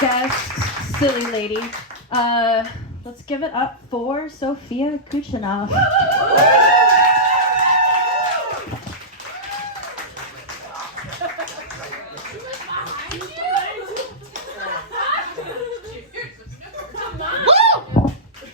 guest, silly lady. Let's give it up for Sophia Kuchinov.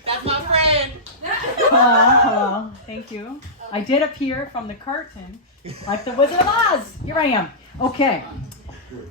That's my friend. Hello. Thank you. I did appear from the curtain, like the Wizard of Oz. Here I am. Okay.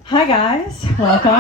Hi guys. Welcome.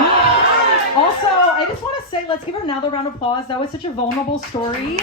Also, I just want to say, let's give her another round of applause. That was such a vulnerable story.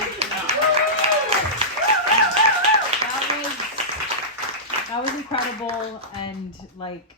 That was incredible, and like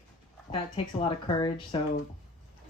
that takes a lot of courage. So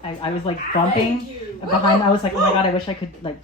I was like bumping behind. I was like, oh my god, I wish I could like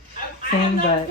sing, but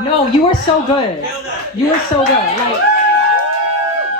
no, you were so good. You were so good. Like,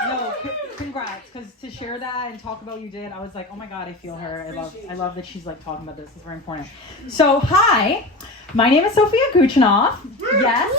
no, congrats, because to share that and talk about what you did, I was like, oh my god, I feel her. I love that she's like talking about this. It's very important. So hi, my name is Sophia Kuchinov. Yes,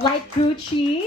like Gucci.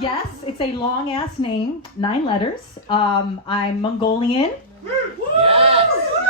Yes, it's a long ass name, 9 letters. I'm Mongolian.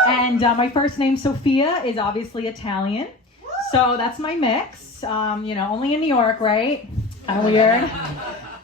And my first name, Sophia, is obviously Italian. So that's my mix. Only in New York, right? Kind of weird.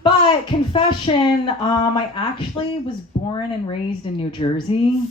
But confession, I actually was born and raised in New Jersey.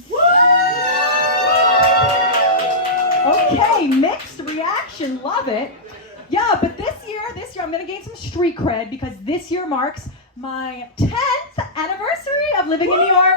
Okay, mixed reaction, love it. Yeah, but this year, I'm gonna gain some street cred because this year marks my 10th anniversary of living in New York.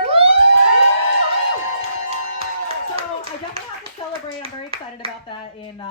So I definitely have to celebrate. I'm very excited about that in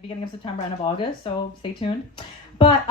beginning of September, end of August. So stay tuned. But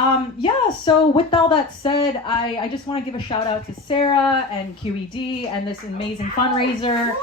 so with all that said, I just want to give a shout out to Sarah and QED and this amazing fundraiser.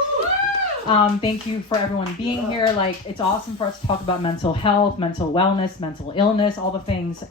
Thank you for everyone being here. Like, it's awesome for us to talk about mental health, mental wellness, mental illness, all the things.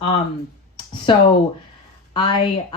So I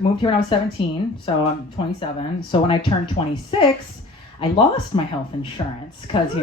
moved here when I was 17, so I'm 27. So when I turned 26, I lost my health insurance because,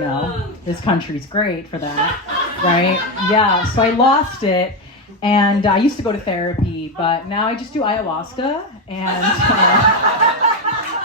this country's great for that, right? Yeah, so I lost it. And I used to go to therapy, but now I just do ayahuasca. And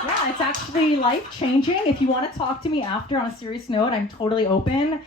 yeah, it's actually life-changing. If you want to talk to me after on a serious note, I'm totally open.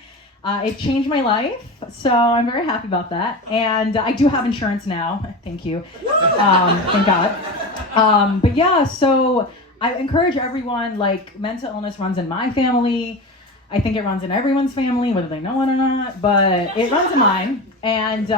It changed my life, so I'm very happy about that. And I do have insurance now. Thank you. Thank God. But yeah, so I encourage everyone, like, mental illness runs in my family. I think it runs in everyone's family, whether they know it or not, but it runs in mine. And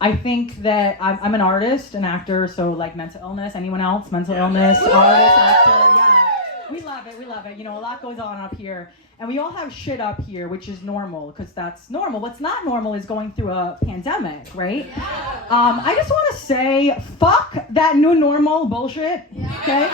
I think that I'm an artist, an actor, so like mental illness, anyone else, mental illness, artist, actor, yeah. We love it. A lot goes on up here. And we all have shit up here, which is normal, because that's normal. What's not normal is going through a pandemic, right? I just want to say, fuck that new normal bullshit, okay?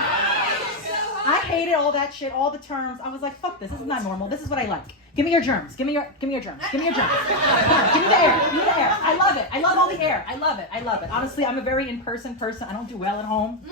I hated all that shit, all the terms. I was like, fuck this is not normal. This is what I like. Give me your germs. Give me your germs. Give me your germs. Come on, give me the air. Give me the air. I love it. I love all the air. I love it. Honestly, I'm a very in-person person. I don't do well at home.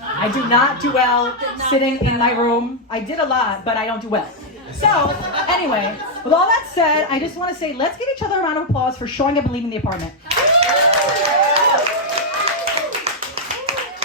I do not do well sitting in my room. I did a lot, but I don't do well. So, anyway, with all that said, I just want to say, let's give each other a round of applause for showing up and leaving the apartment.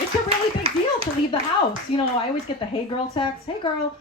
It's a really big deal to leave the house. I always get the hey girl text. Hey girl,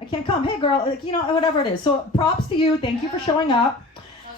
I can't come. Hey girl, whatever it is. So props to you. Thank you for showing up.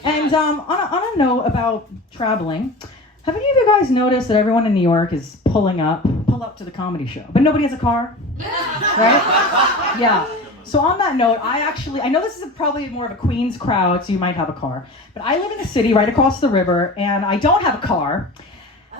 And on a note about traveling, have any of you guys noticed that everyone in New York is pull up to the comedy show, but nobody has a car? Right? Yeah. So on that note, I know this is probably more of a Queens crowd, so you might have a car, but I live in a city right across the river, and I don't have a car.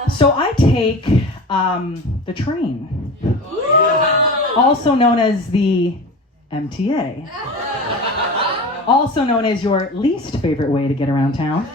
So I take the train, also known as the MTA, also known as your least favorite way to get around town.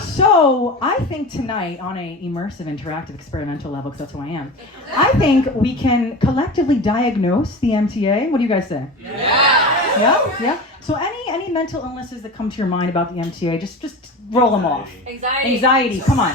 So I think tonight, on a immersive, interactive, experimental level, because that's who I am, I think we can collectively diagnose the MTA. What do you guys say? Yeah? So any mental illnesses that come to your mind about the MTA, just roll them off. Anxiety, come on.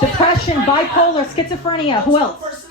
Depression, bipolar, schizophrenia, who else?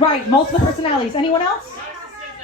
Right, multiple personalities. Anyone else?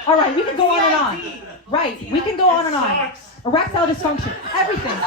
All right, we can go on and on. Right, we can go on and on. Erectile dysfunction, everything.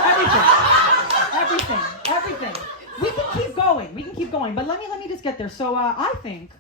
We can keep going, but let me just get there. So I think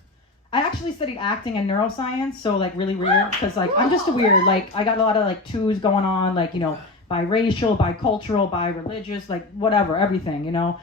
I actually studied acting and neuroscience, so like really weird, because like I'm just a weird, like I got a lot of like twos going on, like, you know, biracial, bicultural, bi-religious, like whatever, everything, you know,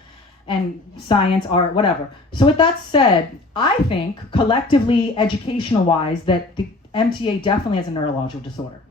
and science, art, whatever. So with that said, I think collectively, educational-wise, that the MTA definitely has a neurological disorder.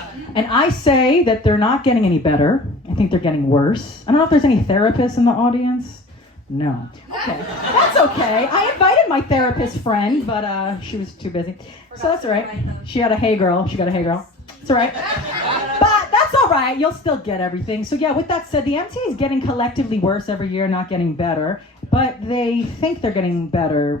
And I say that they're not getting any better. I think they're getting worse. I don't know if there's any therapists in the audience. No. Okay. That's okay. I invited my therapist friend, but she was too busy. So that's all right. She had a hey girl. She got a hey girl. It's all right. But that's all right. You'll still get everything. So yeah, with that said, the MTA is getting collectively worse every year, not getting better. But they think they're getting better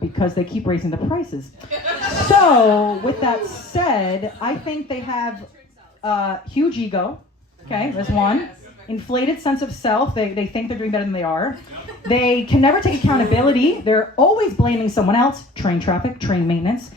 because they keep raising the prices. So with that said, I think they have huge ego. Okay, there's one. Inflated sense of self. They think they're doing better than they are. They can never take accountability. They're always blaming someone else. Train traffic, train maintenance,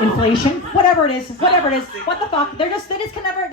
inflation, whatever it is, what the fuck. They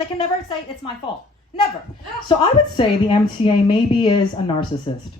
can never say it's my fault. Never. So I would say the MTA maybe is a narcissist.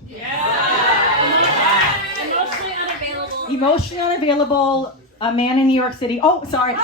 Emotionally unavailable. Emotionally unavailable, a man in New York City. Oh, sorry.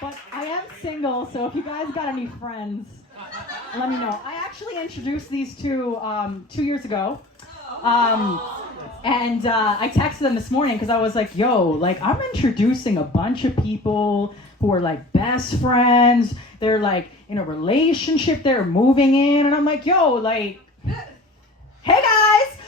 But I am single, so if you guys got any friends, let me know. I actually introduced these two 2 years ago. And I texted them this morning because I was like, yo, like I'm introducing a bunch of people who are like best friends. They're like in a relationship, they're moving in. And I'm like, yo, like, hey guys.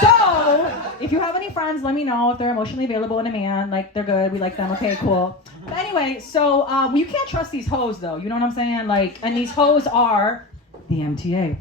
So if you have any friends, let me know if they're emotionally available and a man, like they're good. We like them. Okay, cool. But anyway, so you can't trust these hoes though. You know what I'm saying? Like, and these hoes are the MTA.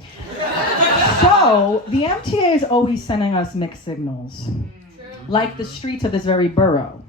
So the MTA is always sending us mixed signals. Like the streets of this very borough.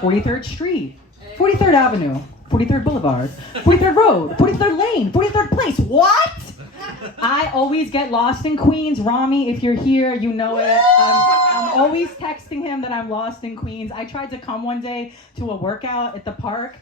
43rd Street, 43rd Avenue, 43rd Boulevard, 43rd Road, 43rd Lane, 43rd Place. What? I always get lost in Queens. Rami, if you're here, you know it. I'm always texting him that I'm lost in Queens. I tried to come one day to a workout at the park,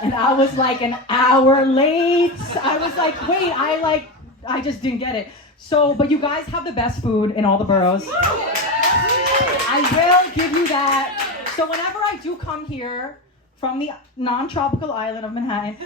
and I was like an hour late. I was like, wait, I just didn't get it. So, but you guys have the best food in all the boroughs. I will give you that. So whenever I do come here from the non-tropical island of Manhattan,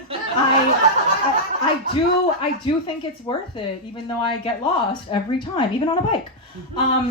I do think it's worth it, even though I get lost every time, even on a bike.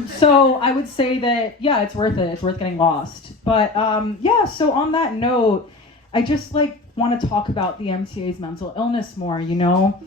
So I would say that, yeah, it's worth it. It's worth getting lost. But yeah, so on that note, I just want to talk about the MTA's mental illness more, you know?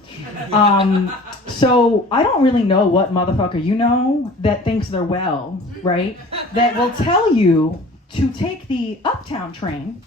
So I don't really know what motherfucker you know that thinks they're well, right? That will tell you to take the uptown train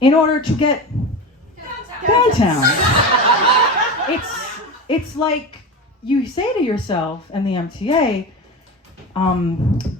in order to get downtown. It's like you say to yourself and the MTA,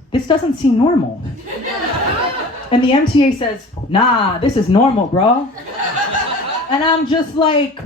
this doesn't seem normal. And the MTA says, nah, this is normal, bro. And I'm just like,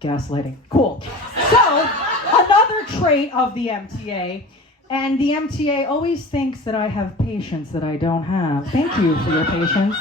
gaslighting. Cool. So, another trait of the MTA, and the MTA always thinks that I have patience that I don't have. Thank you for your patience.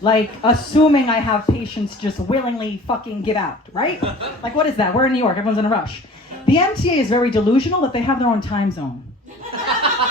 Like, assuming I have patience, just willingly fucking give out, right? Like, what is that? We're in New York, everyone's in a rush. The MTA is very delusional that they have their own time zone.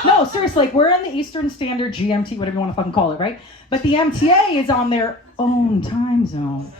No, seriously, like, we're in the Eastern Standard, GMT, whatever you want to fucking call it, right? But the MTA is on their own time zone.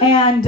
And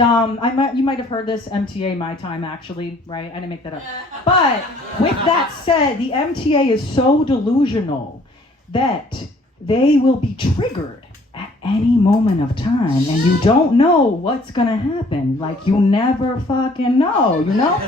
you might have heard this, MTA my time, actually, right? I didn't make that up. But with that said, the MTA is so delusional that they will be triggered at any moment of time, and you don't know what's gonna happen. Like, you never fucking know, you know?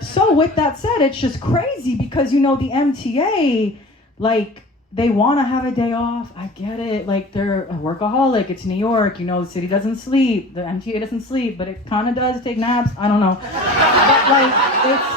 So with that said, it's just crazy because, you know, the MTA, like, they want to have a day off. I get it. Like, they're a workaholic. It's New York. You know, the city doesn't sleep. The MTA doesn't sleep, but it kind of does take naps. I don't know. But, like,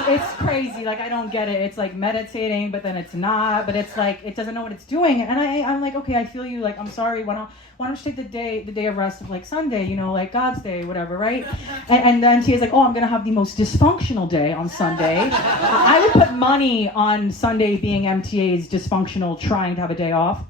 it's crazy. Like, I don't get it. It's like meditating, but then it's not. But it's like, it doesn't know what it's doing. And I'm like, okay, I feel you. Like, I'm sorry. Why don't you take the day of rest of, like, Sunday, you know, like God's day, whatever, right? And the MTA is like, oh, I'm going to have the most dysfunctional day on Sunday. I would put money on Sunday being MTA's dysfunctional, trying to have a day off.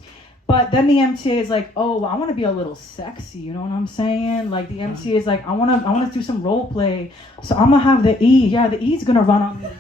But then the MTA is like, oh, I want to be a little sexy, you know what I'm saying? Like the MTA is like, I want to do some role play, so I'm gonna have the E. Yeah, the E's gonna run on the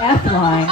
F line.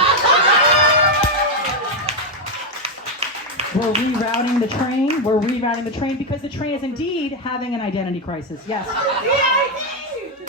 We're rerouting the train. We're rerouting the train because the train is indeed having an identity crisis. Yes.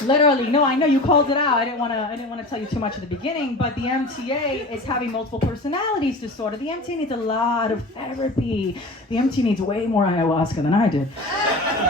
Literally, no, I know you called it out. I didn't want to tell you too much at the beginning, but the MTA is having multiple personalities disorder. The MTA needs a lot of therapy. The MTA needs way more ayahuasca than I did.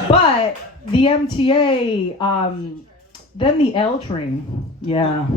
But the MTA, then the L train, yeah.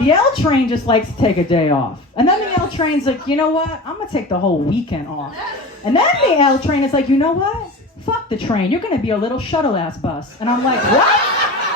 The L train just likes to take a day off. And then the L train's like, you know what? I'm gonna take the whole weekend off. And then the L train is like, you know what? Fuck the train. You're gonna be a little shuttle ass bus. And I'm like, what?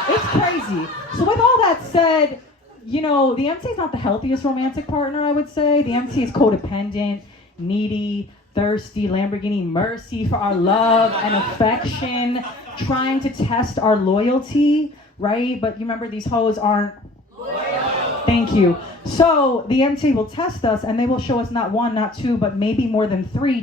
It's crazy. So with all that said, you know, the MTA is not the healthiest romantic partner, I would say. The MTA is codependent, needy, thirsty, Lamborghini Mercy for our love and affection, trying to test our loyalty, right? But you remember, these hoes aren't loyal. Thank you. So the MTA will test us, and they will show us not one, not two, but maybe more than 3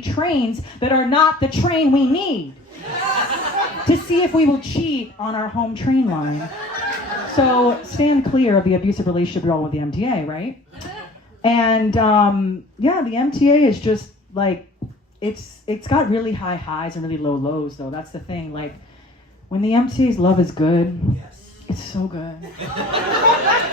trains that are not the train we need, to see if we will cheat on our home train line. So stand clear of the abusive relationship you're all with the MTA, right? And yeah, the MTA is just like, it's got really high highs and really low lows, though. That's the thing. Like, when the MTA's love is good, it's so good.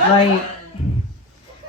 Like,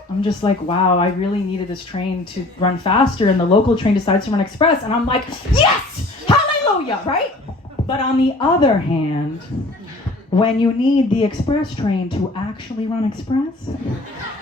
I'm just like, wow, I really needed this train to run faster, and the local train decides to run express, and I'm like, yes, hallelujah, right? But on the other hand, when you need the express train to actually run express,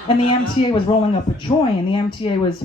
and the MTA was rolling up a joint, and the MTA was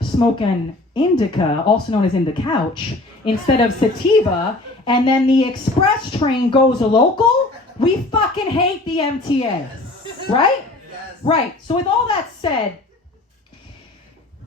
smoking indica, also known as in the couch, instead of sativa, and then the express train goes local, we fucking hate the MTA, right? Yes. Right. So with all that said,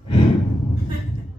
the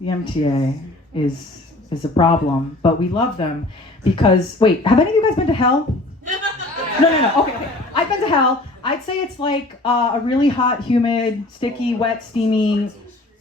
MTA is a problem, but we love them because, wait, have any of you guys been to hell? No. Okay. I've been to hell. I'd say it's like a really hot, humid, sticky, wet, steamy,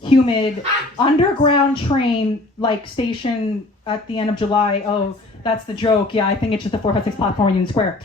humid, underground train, like station at the end of July. Oh, that's the joke. Yeah, I think it's just the 456 platform in Union Square.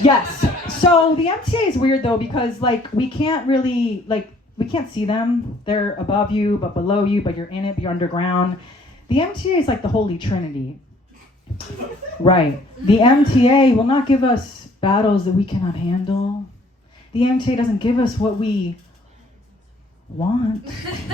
Yes. So the MTA is weird though, because like we can't see them. They're above you, but below you, but you're in it, but you're underground. The MTA is like the Holy Trinity. Right. The MTA will not give us battles that we cannot handle. The MTA doesn't give us what we want,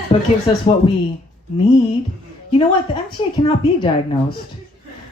but gives us what we need. You know what? The MTA cannot be diagnosed,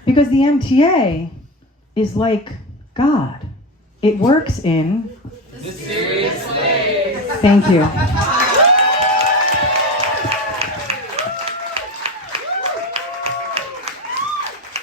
because the MTA is like God. It works in mysterious ways. Thank you.